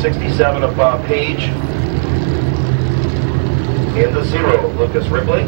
67 of Bob Page. In the 0, Lucas Ripley.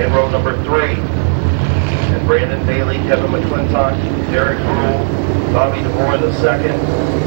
In row number 3, and Brandon Bailey, Kevin McClintock, Derek Rule, Bobby DeVore the second,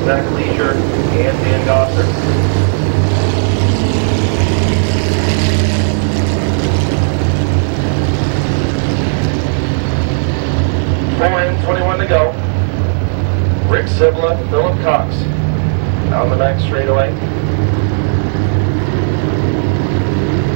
Zach Leisure, and Dan Gosser. 21 to go. Rick Sibla, Philip Cox on the back straightaway.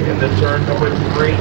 Into turn number 3.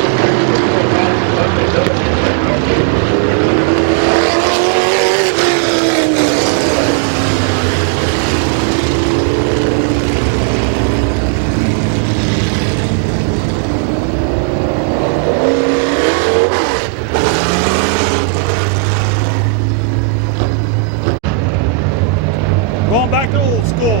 Going back to old school.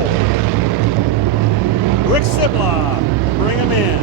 Rick Sibla, bring him in.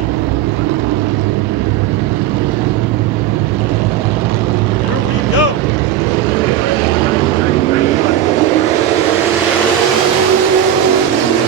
Here we go.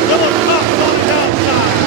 Philip Cox on the outside.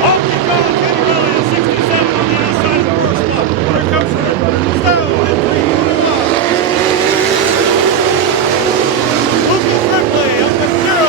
Honky Tonk Ken Rally at 67 on the outside of the first spot. Here comes Rick Stone at 321. Ripley up the 0.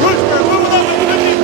Roosberg moving up at 55.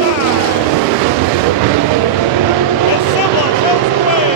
And Sibla goes away.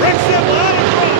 Rick Sibla out in front.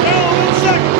Stone in second.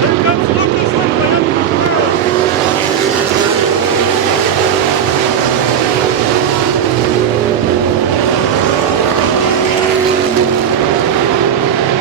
Here comes Lucas Ripley up the 3rd.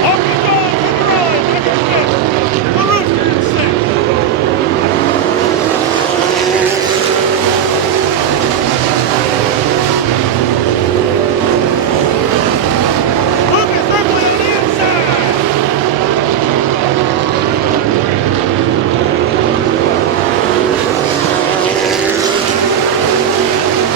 Honky Tonk in the rally, back in 5th. LaRooster in 6th. Lucas Ripley on the inside.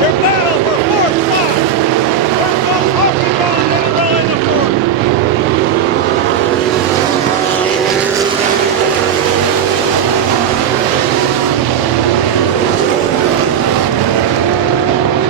They're battle for 4th spot. Here comes Honky Tonk in the rally in the 4th.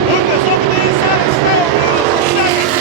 Lucas over the inside of Stone in 2nd.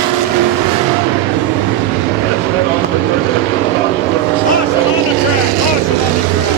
Caution on the track. Caution on the track.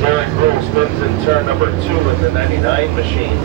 Derek Rule spins in turn number 2 in the 99 machine.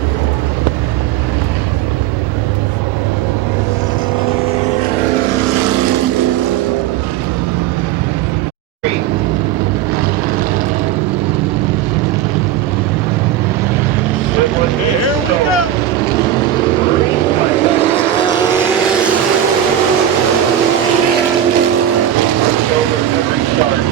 Here we go.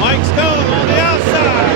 Mike Stone on the outside.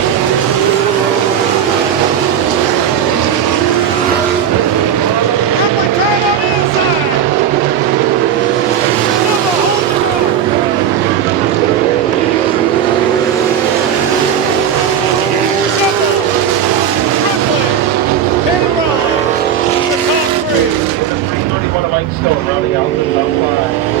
Stone rounding out the top 5.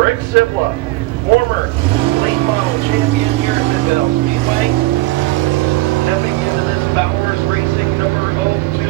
Rick Sibla, former late model champion here at Midvale Speedway, stepping into this Bowers Racing number 02,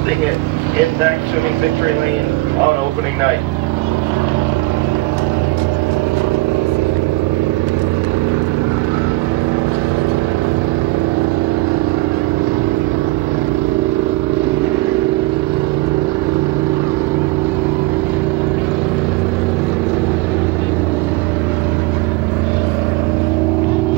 putting it in back tuning victory lane on opening night.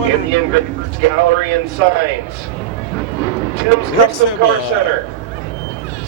In the engravers gallery and signs, Tim's Custom Car Center,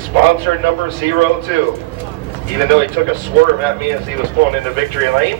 sponsor number 02. Even though he took a swerve at me as he was pulling into victory lane,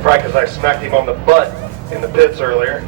probably because I smacked him on the butt in the pits earlier.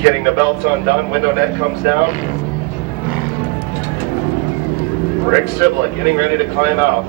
Getting the belts undone, window net comes down. Rick Sibla getting ready to climb out.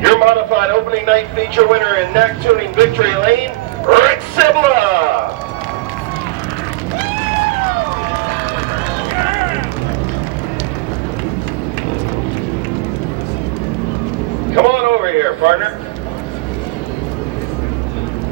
Your modified opening night feature winner in neck tuning victory lane, Rick Sibla! Come on over here, partner.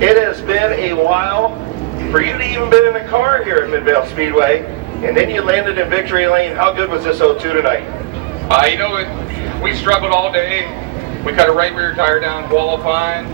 It has been a while for you to even been in a car here at Midvale Speedway, and then you landed in victory lane. How good was this 02 tonight? You know, we struggled all day. We cut a right rear tire down qualifying.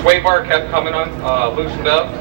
Sway bar kept coming on, loosened up.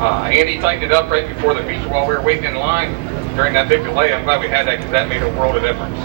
Andy tightened it up right before the feature while we were waiting in line during that big delay. I'm glad we had that because that made a world of difference.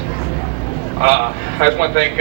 I just want to thank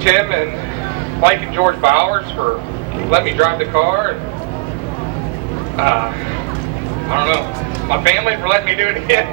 Tim and Mike and George Bowers for letting me drive the car. And, I don't know, my family for letting me do it again.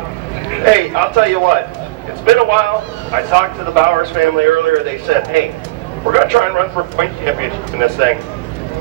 Hey, I'll tell you what. It's been a while. I talked to the Bowers family earlier. They said, hey, we're going to try and run for a point championship in this thing.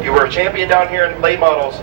You were a champion down here in late models.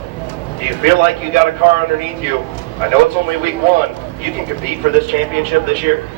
Do you feel like you got a car underneath you? I know it's only week 1. You can compete for this championship this year?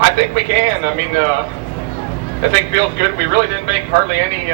I think we can. I mean, I think it feels good. We really didn't make hardly any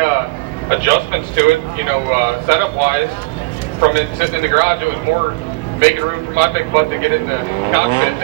adjustments to it, you know, setup-wise. From it sitting in the garage, it was more making room for my big butt to get in the cockpit.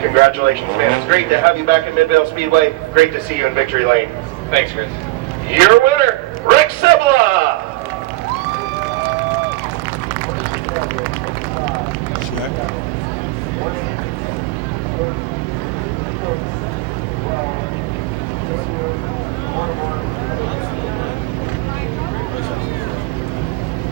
Congratulations, man. It's great to have you back at Midvale Speedway. Great to see you in victory lane. Thanks, Chris. Your winner, Rick Sibla!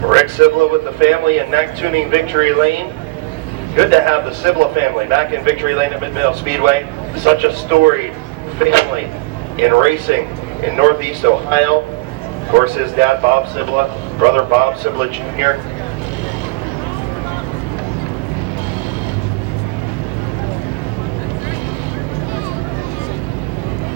Rick Sibla with the family in neck tuning victory lane. Good to have the Sibla family back in victory lane at Midvale Speedway. Such a storied family in racing in Northeast Ohio. Of course, his dad, Bob Sibla, brother Bob Sibla Jr.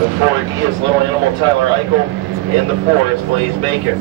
The 4D is Little Animal Tyler Eichel, and the 4 is Blaze Bacon.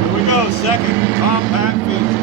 Here we go, second compact feature.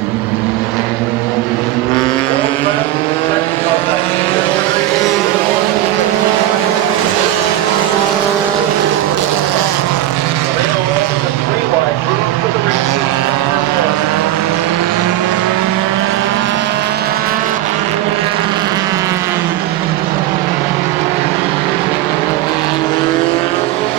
Second compact feature. They go over the 3 wide, room for the racing number 1.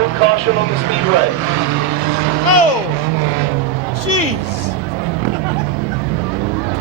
absolute caution on the speedway. Oh! Jeez!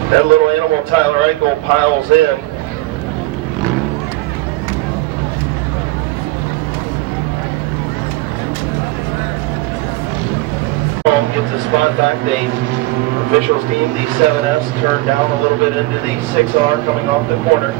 That little animal Tyler Eichel piles in. Gets a spot back. The officials deem the 7S turned down a little bit into the 6R coming off the corner.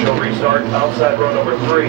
She'll restart outside row number 3.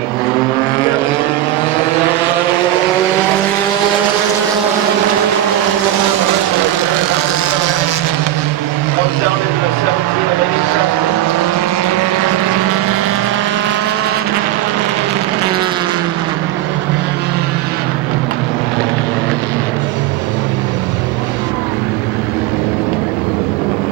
Comes down into the 17 of Lady Preston.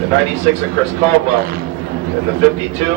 The 96 of Chris Caldwell, and the 52, the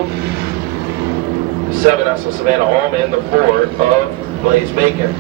7S of Savannah Holm, and the 4 of Blaze Bacon.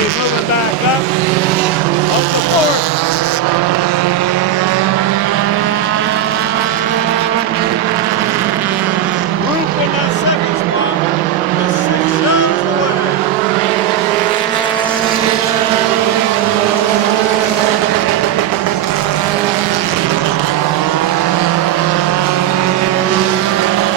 Moving back up, off the fourth. Group in that second spot, the 6 shots away.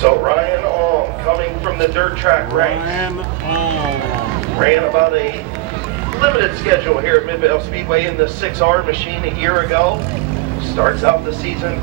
So Ryan Ong, coming from the dirt track ranks, ran about a limited schedule here at Midvale Speedway in the 6R machine a year ago. Starts out the season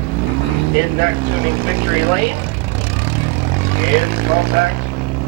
in Knack Tuning Victory Lane. And compact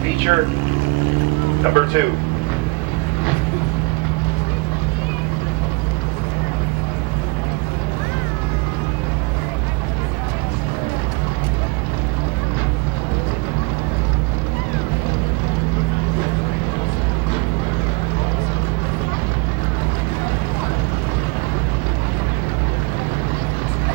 feature number 2.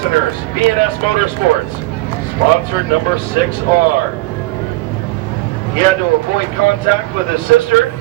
fasteners, B&S Motorsports. Sponsored number 6R. He had to avoid contact with his sister.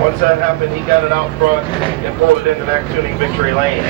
Once that happened, he got it out front and pulled it into that tuning victory lane.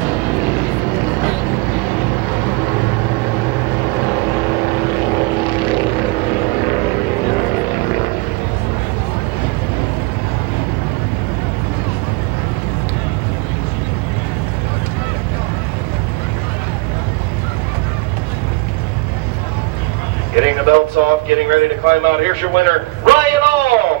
Getting the belts off, getting ready to climb out. Here's your winner, Ryan Alm.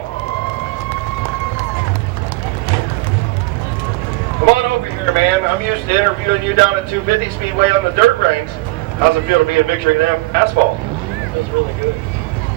Come on over here, man. I'm used to interviewing you down at 250 Speedway on the dirt ranks. How's it feel to be in victory lane asphalt? It feels really good.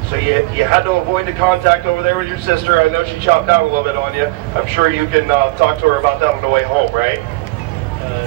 So you had to avoid the contact over there with your sister. I know she chopped down a little bit on you. I'm sure you can talk to her about that on the way home, right?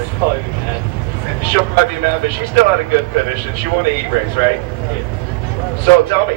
She'll probably be mad. She'll probably be mad, but she still had a good finish, and she won the heat race, right? Yeah. So tell me,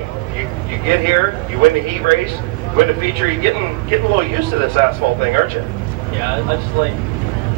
you get here, you win the heat race, win the feature. You're getting a little used to this asphalt thing, aren't you? Yeah, I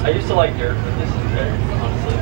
used to like dirt, but this is better, honestly.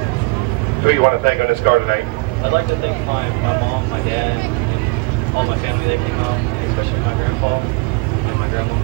Who you want to thank on this car tonight? I'd like to thank my mom, my dad, and all my family that came out, especially my grandpa and my grandma.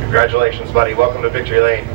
Congratulations, buddy. Welcome to Victory Lane.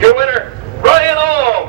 Your winner, Ryan Alm.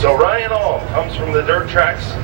So Ryan Alm comes from the dirt tracks,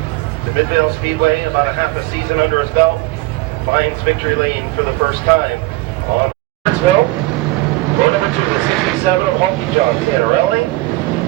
the Midvale Speedway, about a half a season under his belt, finds victory lane for the first time on Martinsville. Row number 2, the 67 of Honky John Tannerelli.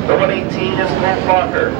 The 118 is Cole Fokker.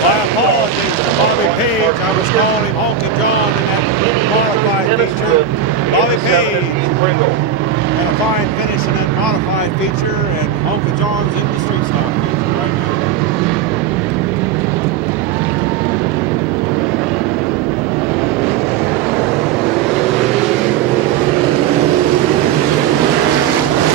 My apologies to Bobby Page. I was calling him Honky John in that modified feature. Bobby Page had a fine finish in that modified feature, and Honky John's in the street stock feature right now.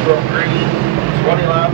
From green, 20 lap,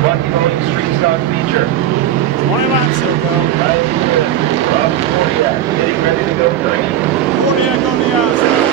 Lucky Voting Street Stock feature. 20 laps so go. Right here, Rob Kordiak, getting ready to go green. Kordiak on the outside.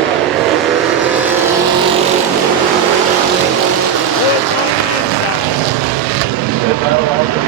Good battle out the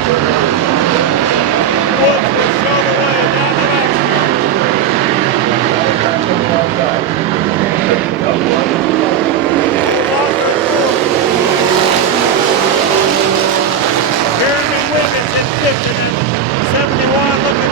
Woods will show the way down the back. back on the outside. Jeremy Wiggins in 50 and 71 looking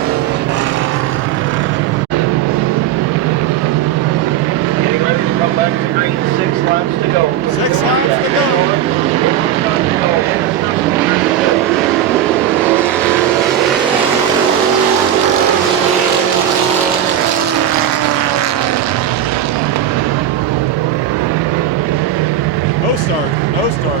They'll start.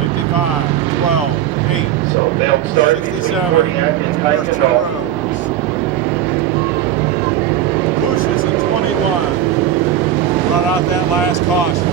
55, 12, 8. So failed start between 67. Kodiak and First two Kuykendall. rows. Lucius at 21. Brought out that last caution.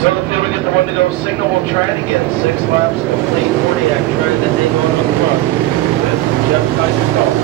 So the field will get the one to go signal. We'll try it again. 6 laps complete. Kodiak trying to hang on up front with Jeff Kuykendall.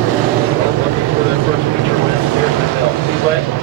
Both looking for their first feature win here at Midvale Speedway.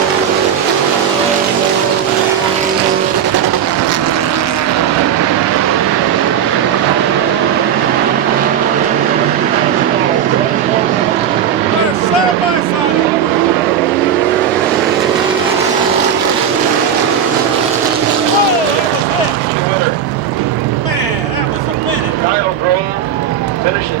Finishing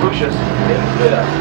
Lucius in fifth.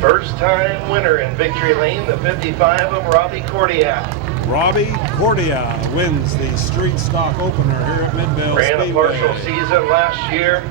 First time winner in victory lane, the 55 of Robbie Kodiak. Robbie Cordia wins the street stock opener here at Midvale Ran Speedway. a partial season last year.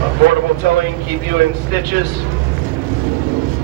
Affordable towing, keep you in stitches.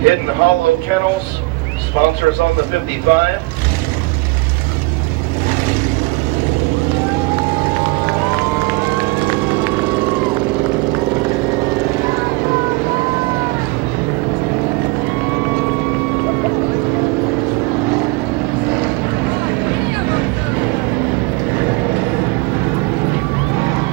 Hidden Hollow Kennels, sponsors on the 55.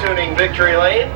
tuning victory lane.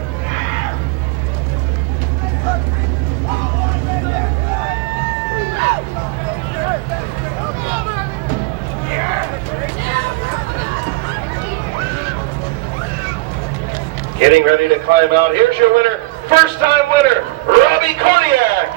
Getting ready to climb out. Here's your winner, first time winner, Robbie Korniak.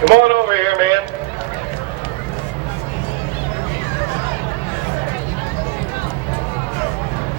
Come on over here, man.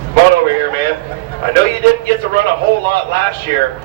Come on over here, man. I know you didn't get to run a whole lot last year.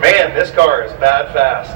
Man, this car is bad fast.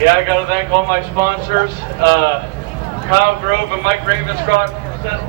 Yeah, I got to thank all my sponsors, Kyle Grove and Mike Ravenscroft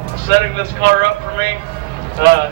for setting this car up for me.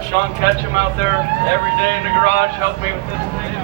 Sean Ketchum out there every day in the garage helped me with this thing.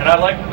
And I'd like to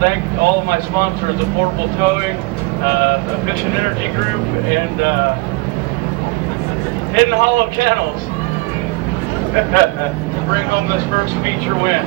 thank all of my sponsors, Affordable Towing, Efficient Energy Group, and Hidden Hollow Kennels to bring home this first feature win.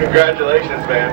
Congratulations, man.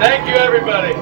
Thank you, everybody.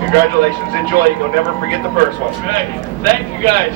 Congratulations. Enjoy. You'll never forget the first one. Hey, thank you, guys.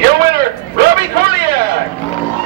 Your winner, Robbie Korniak.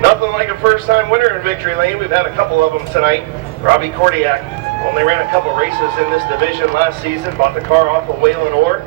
Nothing like a first-time winner in victory lane. We've had a couple of them tonight. Robbie Korniak only ran a couple races in this division last season, bought the car off of Waylon Orr,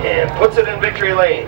and puts it in victory lane.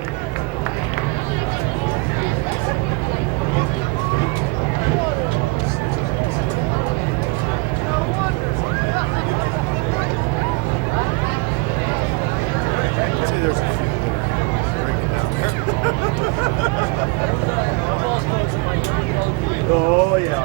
Oh, yeah.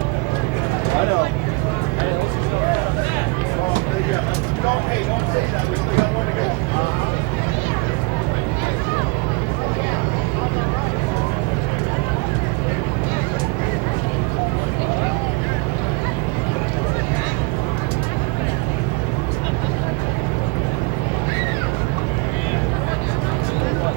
I know. Don't say that. We still got one to go.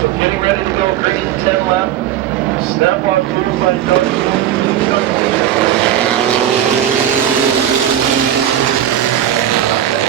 So getting ready to go green, 10 left. Snap on through by Doug.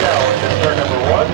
Now into turn number 1.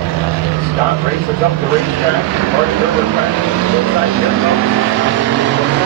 Scott races up the racetrack. Marty River practice. Inside here comes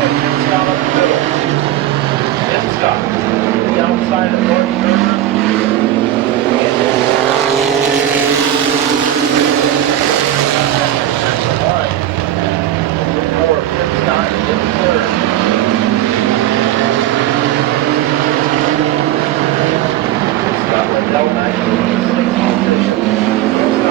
the Scott up the middle. Then Scott. The outside of Marty River.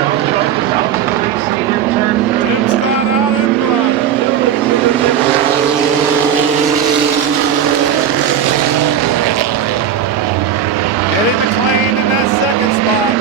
now jumps out to the racing in turn 3. Tim Scott out in front. Eddie McLean in that second spot.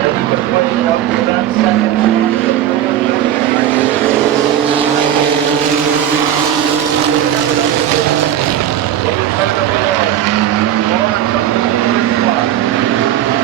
Eddie McLean up to that second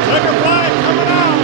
Second flag coming out.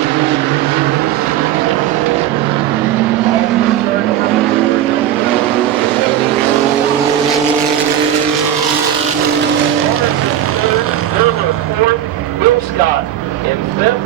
Will Scott in 5th,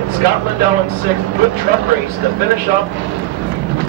and Scott Lindell in 6th. Good truck race to finish up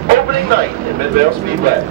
opening night in Midvale Speedway.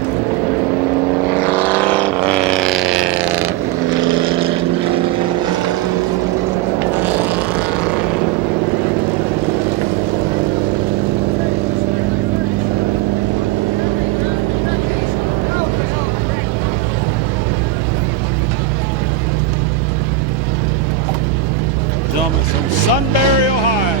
Gentlemen from Sunbury, Ohio.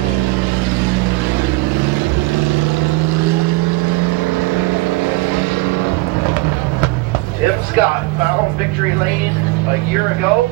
Tim Scott found victory lane a year ago.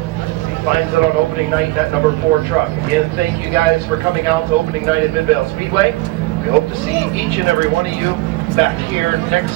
He finds it on opening night in that number 4 truck. Again, thank you guys for coming out to opening night at Midvale Speedway. We hope to see each and every one of you back here next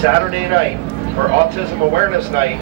Saturday night for Autism Awareness Night.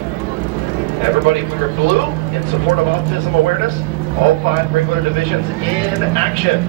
Everybody wear blue in support of autism awareness. All 5 regular divisions in action.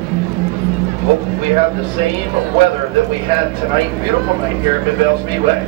Hope we have the same weather that we had tonight. Beautiful night here at Midvale Speedway.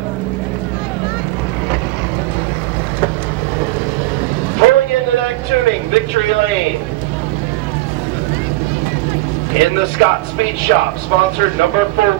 Pulling into that tuning, victory lane. In the Scott Speed Shop, sponsored number 4.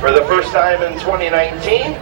For the first time in 2019,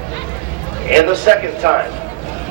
and the second time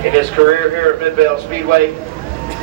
in his career here at Midvale Speedway,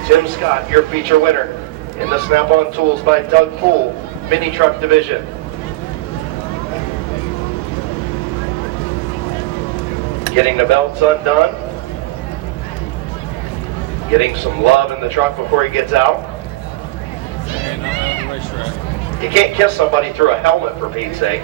Tim Scott, your feature winner in the Snap-on Tools by Doug Poole Mini Truck Division. Getting the belts undone. Getting some love in the truck before he gets out. You can't kiss somebody through a helmet, for Pete's sake.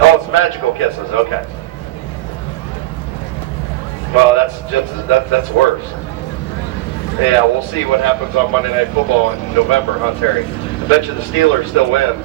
Oh, it's magical kisses, okay. Well, that's worse. Yeah, we'll see what happens on Monday Night Football in November, huh, Terry? I bet you the Steelers still win.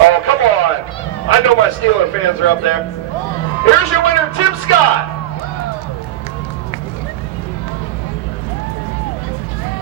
Oh, come on! I know my Steeler fans are up there. Here's your winner, Tim Scott!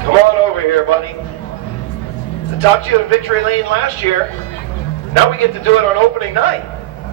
Come on over here, buddy. I talked to you in Victory Lane last year. Now we get to do it on opening night.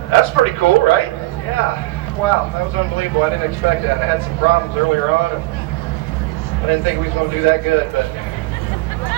That's pretty cool, right? Yeah. Wow, that was unbelievable. I didn't expect that. I had some problems earlier on, and I didn't think we was going to do that good. But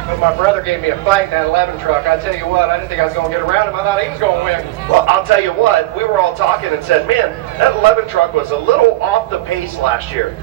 when my brother gave me a fight in that 11 truck, I tell you what, I didn't think I was going to get around him. I thought he was going to win. Well, I'll tell you what, we were all talking and said, man, that 11 truck was a little off the pace last year.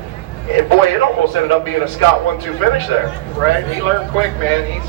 And boy, it almost ended up being a Scott 1-2 finish there. Right? He learned quick, man.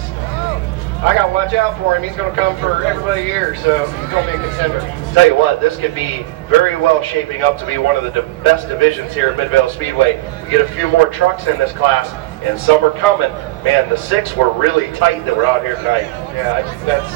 I got to watch out for him. He's going to come for everybody here, so he's going to be a contender. Tell you what, this could be very well shaping up to be one of the best divisions here at Midvale Speedway. We get a few more trucks in this class, and some are coming. Man, the 6 were really tight that were out here tonight. Yeah,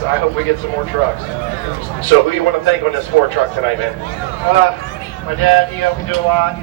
I hope we get some more trucks. So who you want to thank on this 4 truck tonight, man? My dad, he helped me do a lot.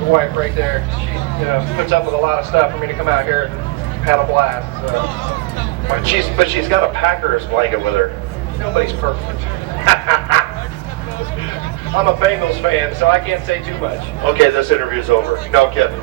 The wife right there, she puts up with a lot of stuff for me to come out here and have a blast. So. But she's got a Packers blanket with her. Nobody's perfect. I'm a Bengals fan, so I can't say too much. Okay, this interview's over. No kidding.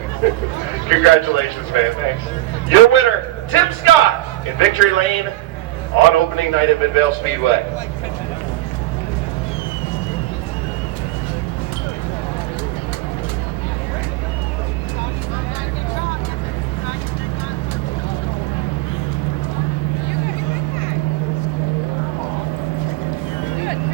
Congratulations, man. Thanks. Your winner, Tim Scott, in Victory Lane on opening night at Midvale Speedway.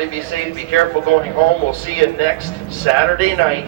everybody be safe, be careful going home. We'll see you next Saturday night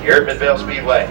here at Midvale Speedway.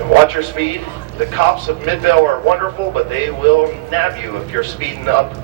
And watch your speed. The cops of Midvale are wonderful, but they will nab you if you're speeding up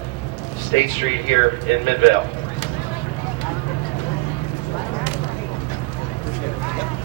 State Street here in Midvale.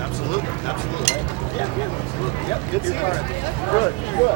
Absolutely, absolutely. Yeah, absolutely. Yep, good seeing you. Good, good.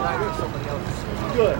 Good.